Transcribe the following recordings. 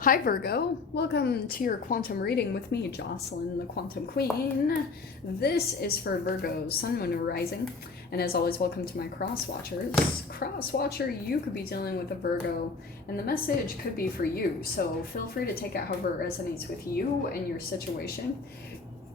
Hi Virgo, welcome to your quantum reading with me, Jocelyn, the Quantum Queen. This is for Virgo, Sun, Moon, or Rising, and as always, welcome to my cross watchers. Cross watcher, you could be dealing with a Virgo, and the message could be for you, so feel free to take it however it resonates with you and your situation.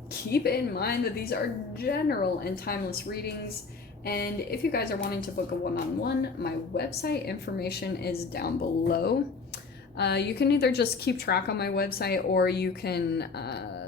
Keep in mind that these are general and timeless readings, and if you guys are wanting to book a one-on-one, my website information is down below. You can either just keep track on my website or you can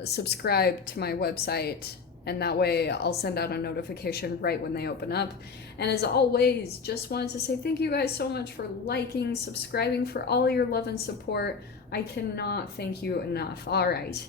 subscribe to my website, and that way I'll send out a notification right when they open up. And as always, just wanted to say thank you guys so much for liking, subscribing, for all your love and support. I cannot thank you enough. All right,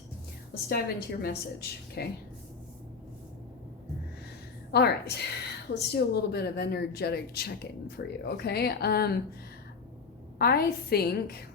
let's dive into your message, okay? All right, let's do a little bit of energetic check-in for you, okay? I think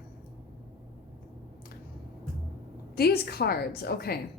these cards, okay.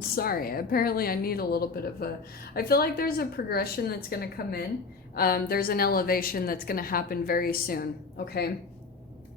Sorry, apparently I need a little bit of a... I feel like there's a progression that's going to come in. There's an elevation that's going to happen very soon, okay?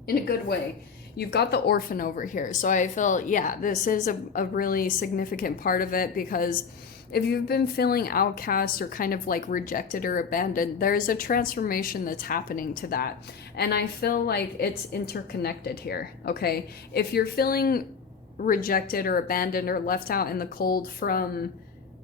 In a good way. You've got the orphan over here. So I feel, yeah, this is a really significant part of it, because if you've been feeling outcast or kind of like rejected or abandoned, there's a transformation that's happening to that. And I feel like it's interconnected here, okay? If you're feeling rejected or abandoned or left out in the cold from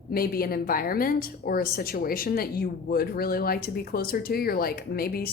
maybe an environment or a situation that you would really like to be closer to, you're like, maybe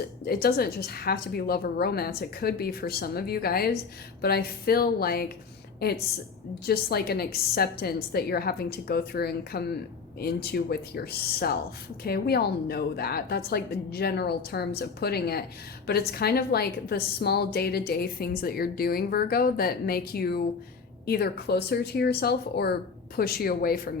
it doesn't just have to be love or romance. It could be for some of you guys, but I feel like it's just like an acceptance that you're having to go through and come into with yourself, okay? We all know that. That's like the general terms of putting it, but it's kind of like the small day-to-day things that you're doing, Virgo, that make you either closer to yourself or push you away from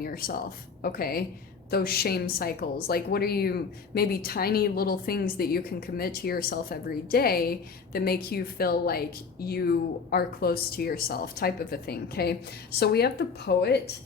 yourself, okay? Those shame cycles, like what are you, maybe tiny little things that you can commit to yourself every day that make you feel like you are close to yourself, type of a thing, okay? So we have the poet,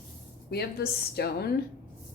we have the stone,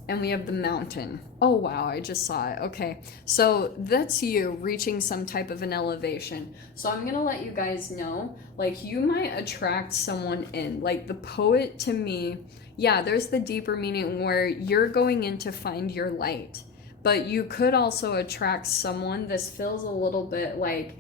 and we have the mountain. Oh wow, I just saw it. Okay, so that's you reaching some type of an elevation. So I'm gonna let you guys know, like, you might attract someone in. Like the poet, to me, yeah, there's the deeper meaning where you're going in to find your light, but you could also attract someone. This feels a little bit like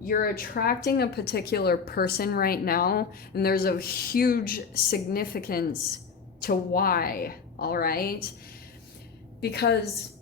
you're attracting a particular person right now, and there's a huge significance to why, all right? Because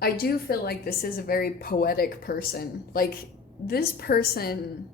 I do feel like this is a very poetic person. Like, this person,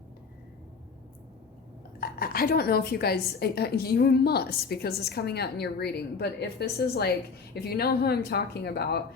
I don't know if you guys, you must, because it's coming out in your reading, but if this is like, if you know who I'm talking about,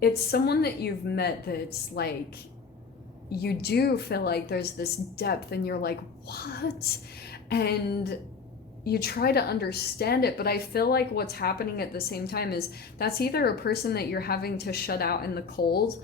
it's someone that you've met that's like, you do feel like there's this depth and you're like, what? And you try to understand it, but I feel like what's happening at the same time is that's either a person that you're having to shut out in the cold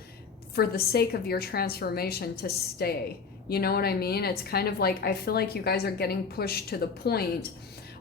for the sake of your transformation to stay. You know what I mean? It's kind of like, I feel like you guys are getting pushed to the point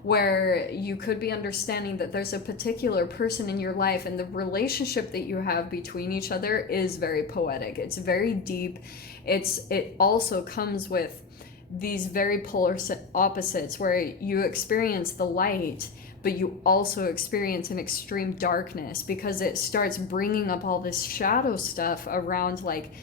where you could be understanding that there's a particular person in your life, and the relationship that you have between each other is very poetic. It's very deep. It also comes with these very polar opposites where you experience the light, but you also experience an extreme darkness, because it starts bringing up all this shadow stuff around like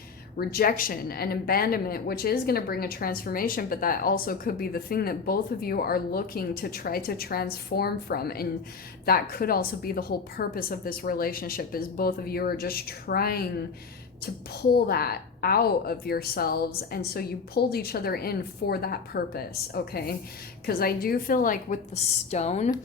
rejection and abandonment, which is going to bring a transformation, but that also could be the thing that both of you are looking to try to transform from. And that could also be the whole purpose of this relationship, is both of you are just trying to pull that out of yourselves, and so you pulled each other in for that purpose, okay? Because I do feel like with the stone,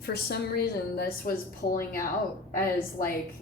for some reason this was pulling out as like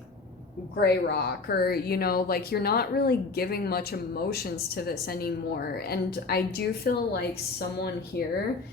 gray rock, or you know, like you're not really giving much emotions to this anymore. And I do feel like someone here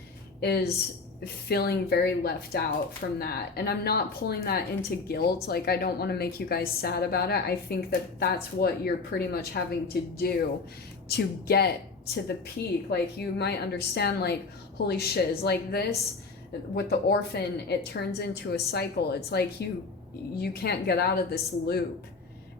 is feeling very left out from that, and I'm not pulling that into guilt. Like, I don't want to make you guys sad about it. I think that that's what you're pretty much having to do to get to the peak. Like, you might understand, like, holy shiz, like this with the orphan, it turns into a cycle. It's like you can't get out of this loop.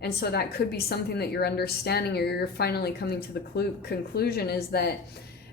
And so that could be something that you're understanding, or you're finally coming to the conclusion, is that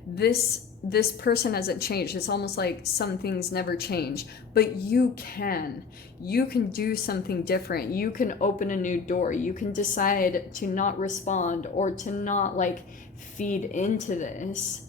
this person hasn't changed. It's almost like some things never change, but you can do something different. You can open a new door. You can decide to not respond or to not like feed into this,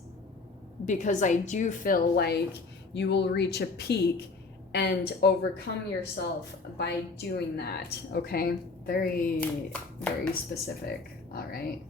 because I do feel like you will reach a peak and overcome yourself by doing that. Okay, very, very specific. All right.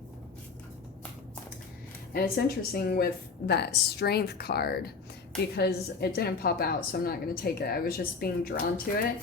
And it's interesting with that strength card, because it didn't pop out, so I'm not going to take it. I was just being drawn to it.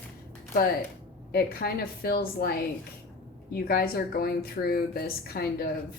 But it kind of feels like you guys are going through this kind of,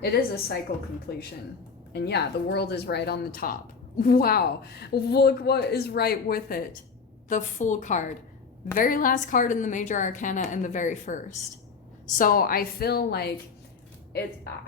it is a cycle completion. And yeah, the world is right on the top. Wow. Look what is right with it. The Fool card. Very last card in the Major Arcana and the very first. So I feel like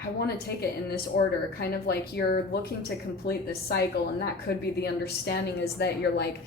I want to take it in this order, kind of like you're looking to complete this cycle, and that could be the understanding, is that you're like,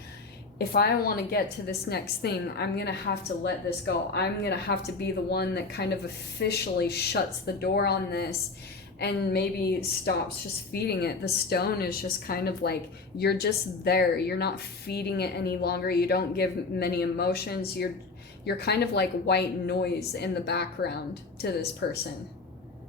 if I want to get to this next thing, I'm going to have to let this go. I'm going to have to be the one that kind of officially shuts the door on this and maybe stops just feeding it. The stone is just kind of like, you're just there. You're not feeding it any longer. You don't give many emotions. You're kind of like white noise in the background to this person.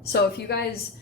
So if you guys,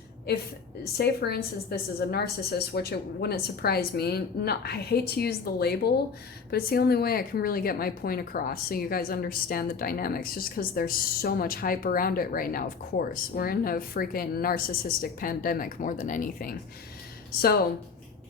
say for instance this is a narcissist, which it wouldn't surprise me, I hate to use the label, but it's the only way I can really get my point across so you guys understand the dynamics, just because there's so much hype around it right now. Of course, we're in a freaking narcissistic pandemic more than anything. So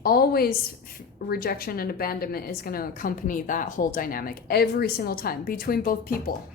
always rejection and abandonment is going to accompany that whole dynamic every single time between both people.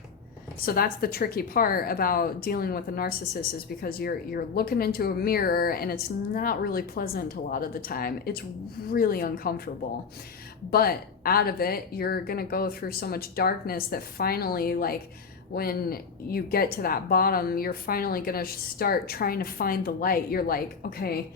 So that's the tricky part about dealing with a narcissist, is because you're looking into a mirror and it's not really pleasant a lot of the time. It's really uncomfortable. But out of it, you're going to go through so much darkness that finally, like, when you get to that bottom, you're finally going to start trying to find the light. You're like, okay,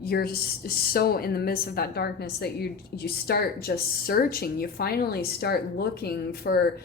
you're so in the midst of that darkness that you start just searching. You finally start looking for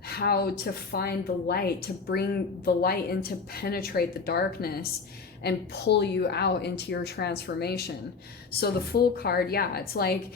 how to find the light, to bring the light in, to penetrate the darkness and pull you out into your transformation. So the Fool card, yeah, it's like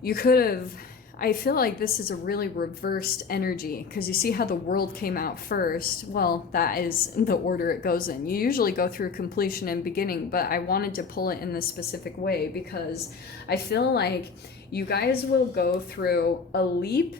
you could have, I feel like this is a really reversed energy, because you see how the World came out first. Well, that is the order it goes in. You usually go through completion and beginning, but I wanted to pull it in this specific way because I feel like you guys will go through a leap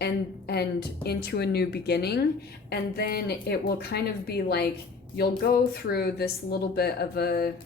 and into a new beginning, and then it will kind of be like you'll go through this little bit of a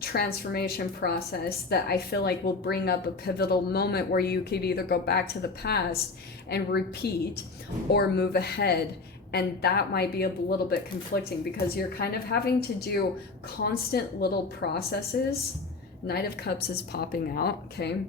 transformation process that I feel like will bring up a pivotal moment where you could either go back to the past and repeat or move ahead. And that might be a little bit conflicting because you're kind of having to do constant little processes. Knight of Cups is popping out, okay?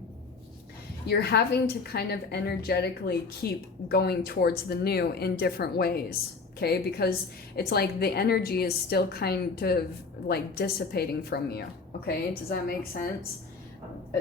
You're having to kind of energetically keep going towards the new in different ways, okay? Because it's like the energy is still kind of like dissipating from you, okay? Does that make sense?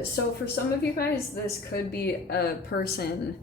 So for some of you guys, this could be a person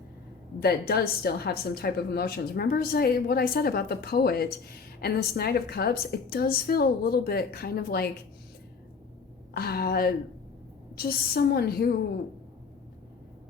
that does still have some type of emotions. Remember what I said about the poet and this Knight of Cups? It does feel a little bit kind of like just someone who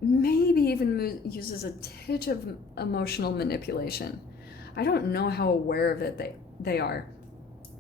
maybe even uses a titch of emotional manipulation. I don't know how aware of it they are.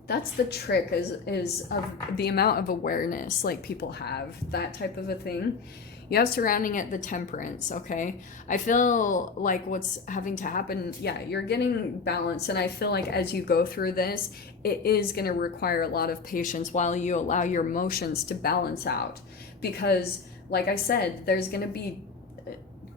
That's the trick, is of the amount of awareness like people have, that type of a thing. You have surrounding it the Temperance, okay? I feel like what's having to happen, yeah, you're getting balance, and I feel like as you go through this, it is going to require a lot of patience while you allow your emotions to balance out. Because, like I said, there's going to be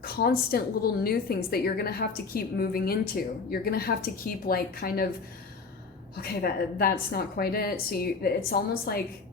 constant little new things that you're going to have to keep moving into. You're going to have to keep like kind of, okay, that's not quite it. So it's almost like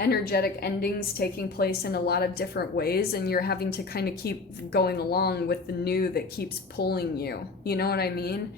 energetic endings taking place in a lot of different ways, and you're having to kind of keep going along with the new that keeps pulling you. You know what I mean?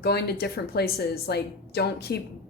Going to different places, like don't keep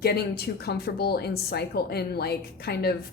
getting too comfortable in like kind of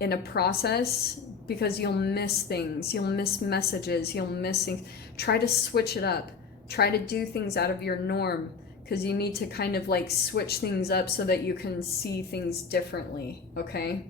in a process because you'll miss things, you'll miss messages, you'll miss things. Try to switch it up. Try to do things out of your norm, because you need to kind of like switch things up so that you can see things differently, okay?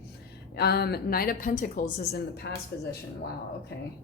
Knight of Pentacles is in the past position. Wow, okay.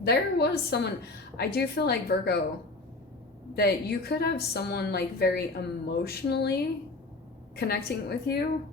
There was someone, I do feel like, Virgo, that you could have someone like very emotionally connecting with you.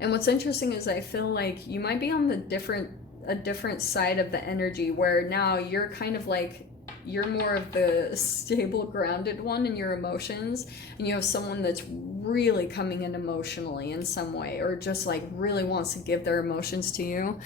And what's interesting is I feel like you might be on a different side of the energy, where now you're kind of like, you're more of the stable, grounded one in your emotions, and you have someone that's really coming in emotionally in some way, or just like really wants to give their emotions to you.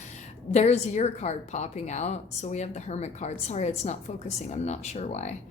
There's your card popping out. So we have the Hermit card. Sorry, it's not focusing. I'm not sure why.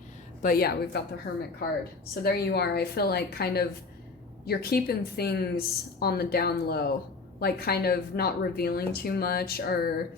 But yeah, we've got the Hermit card. So there you are. I feel like kind of you're keeping things on the down low, like kind of not revealing too much, or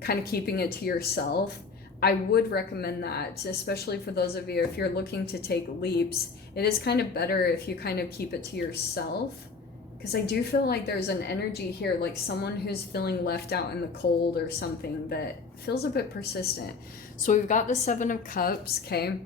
kind of keeping it to yourself. I would recommend that, especially for those of you, if you're looking to take leaps, it is kind of better if you kind of keep it to yourself. Because I do feel like there's an energy here, like someone who's feeling left out in the cold or something that feels a bit persistent. So we've got the Seven of Cups, okay?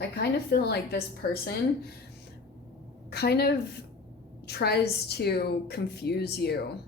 I kind of feel like this person kind of tries to confuse you,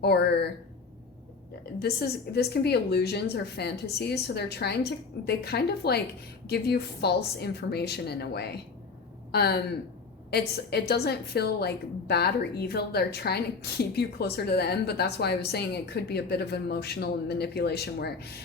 or this can be illusions or fantasies. So they kind of like give you false information in a way. It doesn't feel like bad or evil. They're trying to keep you closer to them, but that's why I was saying it could be a bit of emotional manipulation,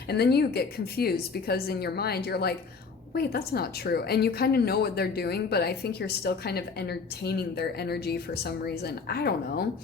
and then you get confused because in your mind you're like, wait, that's not true. And you kind of know what they're doing, but I think you're still kind of entertaining their energy for some reason. I don't know.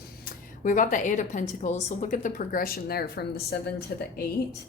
We've got the Eight of Pentacles, so look at the progression there from the 7 to the 8.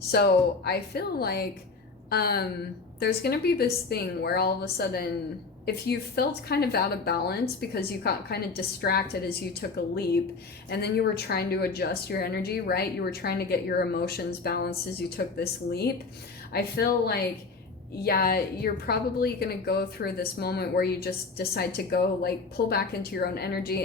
So I feel like there's going to be this thing where all of a sudden, if you felt kind of out of balance because you got kind of distracted as you took a leap, and then you were trying to adjust your energy, right? You were trying to get your emotions balanced as you took this leap. I feel like, yeah, you're probably going to go through this moment where you just decide to go, like, pull back into your own energy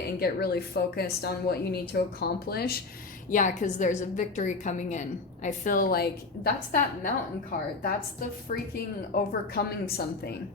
and get really focused on what you need to accomplish. Yeah, because there's a victory coming in. I feel like that's that mountain card. That's the freaking overcoming something.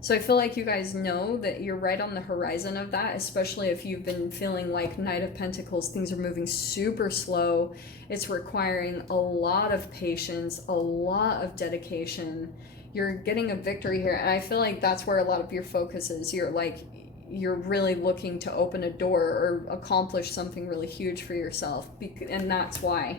So I feel like you guys know that you're right on the horizon of that, especially if you've been feeling like Knight of Pentacles, things are moving super slow. It's requiring a lot of patience, a lot of dedication. You're getting a victory here, and I feel like that's where a lot of your focus is. You're really looking to open a door or accomplish something really huge for yourself, and that's why.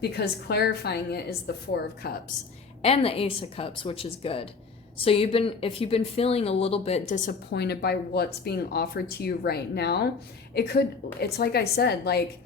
Because clarifying it is the Four of Cups and the Ace of Cups, which is good. So if you've been feeling a little bit disappointed by what's being offered to you right now, it's like I said, like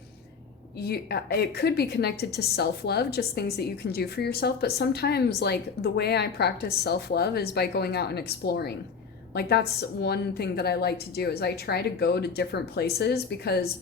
it could be connected to self-love, just things that you can do for yourself. But sometimes, like, the way I practice self-love is by going out and exploring. Like, that's one thing that I like to do, is I try to go to different places, because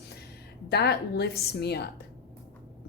that lifts me up.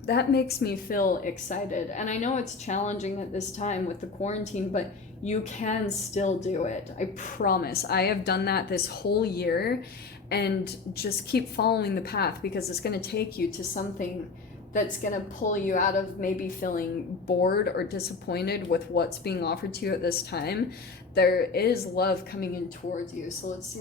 That makes me feel excited. And I know it's challenging at this time with the quarantine, but you can still do it. I promise. I have done that this whole year, and just keep following the path, because it's going to take you to something that's going to pull you out of maybe feeling bored or disappointed with what's being offered to you at this time. There is love coming in towards you. So let's see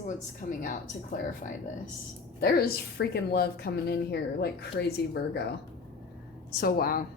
what's coming out to clarify this. There is freaking love coming in here like crazy, Virgo. So wow.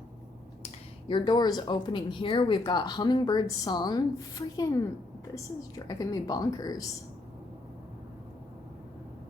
Your door is opening here. We've got Hummingbird Song. Freaking, this is driving me bonkers.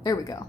There we go.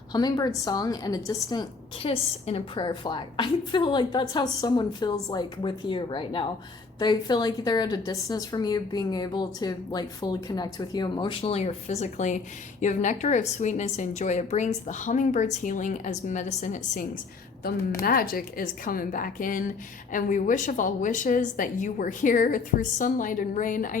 Hummingbird Song and a distant kiss in a prayer flag. I feel like that's how someone feels like with you right now. They feel like they're at a distance from you, being able to like fully connect with you emotionally or physically. You have nectar of sweetness and joy it brings. The hummingbird's healing as medicine it sings. The magic is coming back in, and we wish of all wishes that you were here through sunlight and rain. I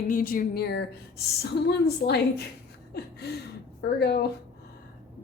need you near. Someone's like, Virgo,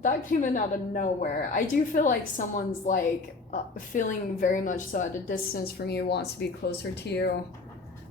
that came in out of nowhere. I do feel like someone's like feeling very much so at a distance from you, wants to be closer to you.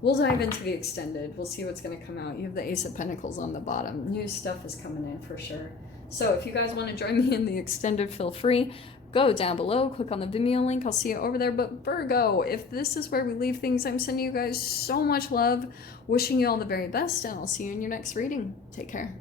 We'll dive into the extended. We'll see what's going to come out. You have the Ace of Pentacles on the bottom. New stuff is coming in for sure. So if you guys want to join me in the extended, feel free. go down below, click on the Vimeo link. I'll see you over there. But Virgo, if this is where we leave things, I'm sending you guys so much love, wishing you all the very best, and I'll see you in your next reading. Take care.